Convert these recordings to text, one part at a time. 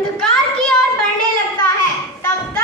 अंधकार की ओर बढ़ने लगता है, तब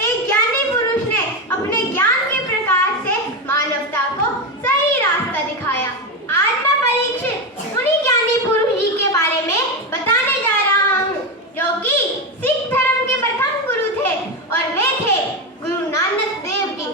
एक ज्ञानी पुरुष ने अपने ज्ञान के प्रकाश से मानवता को सही रास्ता दिखाया। आज मैं परीक्षित उन्हीं ज्ञानी पुरुष जी के बारे में बताने जा रहा हूँ, जो कि सिख धर्म के प्रथम गुरु थे, और वे थे गुरु नानक देव जी।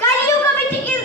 कलयुग विच इस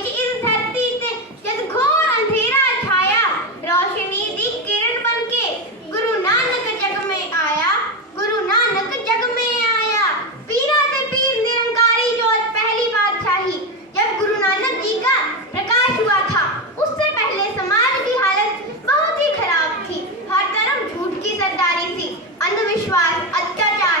धरती ते जब घोर अंधेरा छाया, रोशनी दी किरण बनके गुरु नानक जग में आया, गुरु नानक जग में आया। पीरा ते पीर निरंकारी जोत पहली बादशाही, जब गुरु नानक जी का प्रकाश हुआ था, उससे पहले समाज की हालत बहुत ही खराब थी। हर तरफ झूठ की सरदारी थी, अंधविश्वास, अत्याचार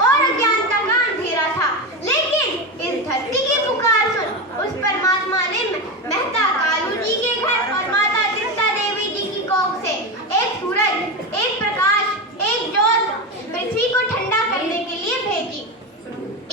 और अज्ञानता का अंधेरा था। लेकिन इस धरती की पुकार सुन उस परमात्मा ने मेहता कालू जी के घर और माता चिंता देवी जी की कोख से एक सूरज, एक प्रकाश, एक ज्योत पृथ्वी को ठंडा करने के लिए भेजी।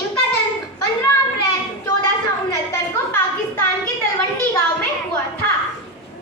इनका जन्म 15 अप्रैल 1469 को पाकिस्तान के तलवंडी गांव में हुआ था,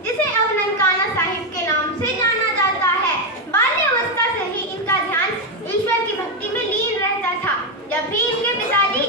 जिसे अब ननकाना साहिब के नाम से जाना जाता है। बाल्यावस्था से ही इनका ध्यान ईश्वर की भक्ति में लीन रहता था। जब भी इनके पिताजी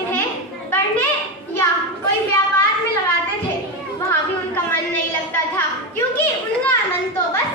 इन्हें पढ़ने या कोई व्यापार में लगाते थे, वहाँ भी उनका मन नहीं लगता था, क्योंकि उनका मन तो बस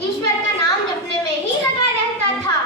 ईश्वर का नाम जपने में ही लगा रहता था।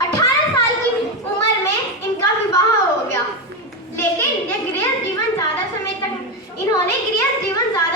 18 साल की उम्र में इनका विवाह हो गया, लेकिन इन्होंने गृहस्थ जीवन ज्यादा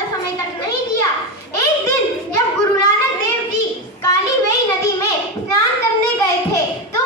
समय तक नहीं किया। एक दिन जब गुरु नानक देव जी काली वेई नदी में स्नान करने गए थे, तो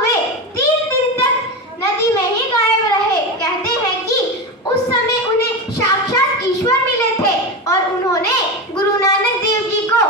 वे 3 दिन तक नदी में ही गायब रहे। कहते हैं कि उस समय उन्हें साक्षात ईश्वर मिले थे और उन्होंने गुरु नानक देव जी को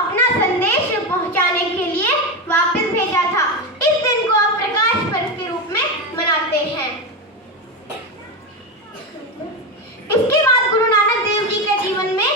अपना संदेश पहुंचाने के लिए वापस भेजा था। इस दिन को आप प्रकाश पर्व के रूप में मनाते हैं। इसके बाद गुरु नानक देव जी के जीवन में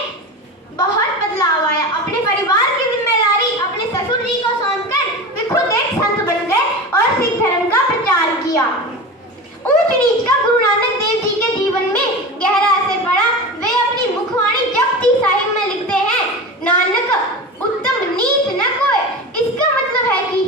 बहुत बदलाव आया। अपने परिवार की जिम्मेदारी अपने ससुर जी को सौंपकर वे खुद एक संत बन गए और सिख धर्म का प्रचार किया। ऊंच नीच का गुरु नानक देव जी के जीवन में गहरा असर पड़ा। वे अपनी मुखवाणी जपजी साहिब में लिखते हैं, नानक उत्तम नीच न कोई। इसका मतलब है कि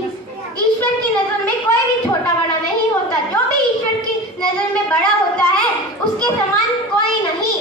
ईश्वर की नजर में कोई भी छोटा बड़ा नहीं होता। जो भी ईश्वर की नजर में बड़ा होता है, उसके समान कोई नहीं।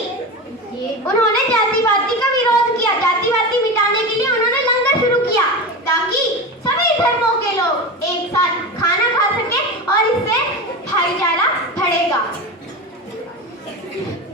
उन्होंने जातिवादी का विरोध किया। जातिवादी मिटाने के लिए उन्होंने लंगर शुरू किया, ताकि सभी धर्मों के लोग एक साथ खाना खा सके और इससे भाईचारा बढ़ेगा।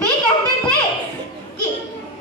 वे कहते थे कि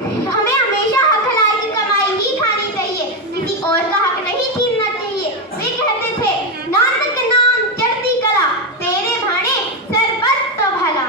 हमें हमेशा हक हलाल की कमाई ही खानी चाहिए, किसी और का हक नहीं छीनना चाहिए। वे कहते थे, नानक नाम चढ़ती कला, तेरे भाणे सरबत तो भला।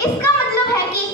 इसका मतलब है कि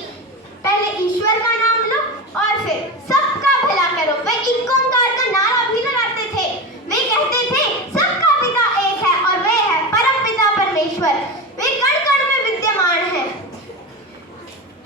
पहले ईश्वर का नाम लो और फिर सबका भला करो। वे एक ओंकार का नारा भी लगाते थे। वे कहते थे, सबका पिता एक है और वे है परम पिता परमेश्वर। वे कण कण में विद्यमान है।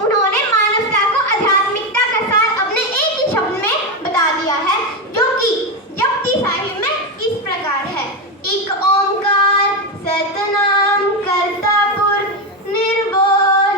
उन्होंने मानवता को आध्यात्मिकता का साथ अपने एक ही शब्द में बता दिया है, जो कि जपजी साहिब में इस प्रकार है, एक ओंकार सतनाम करता पुर निर्भो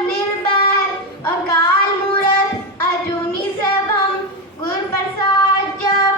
निर्भय अकाल मूरत अजूनी सबम गुर प्रसाद जप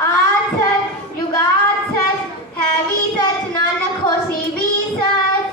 आज सच जुगात सच है भी सच नानक होसी भी सच।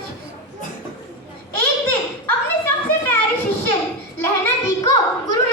एक दिन अपने सबसे प्यारे शिष्य लहना जी को गुरु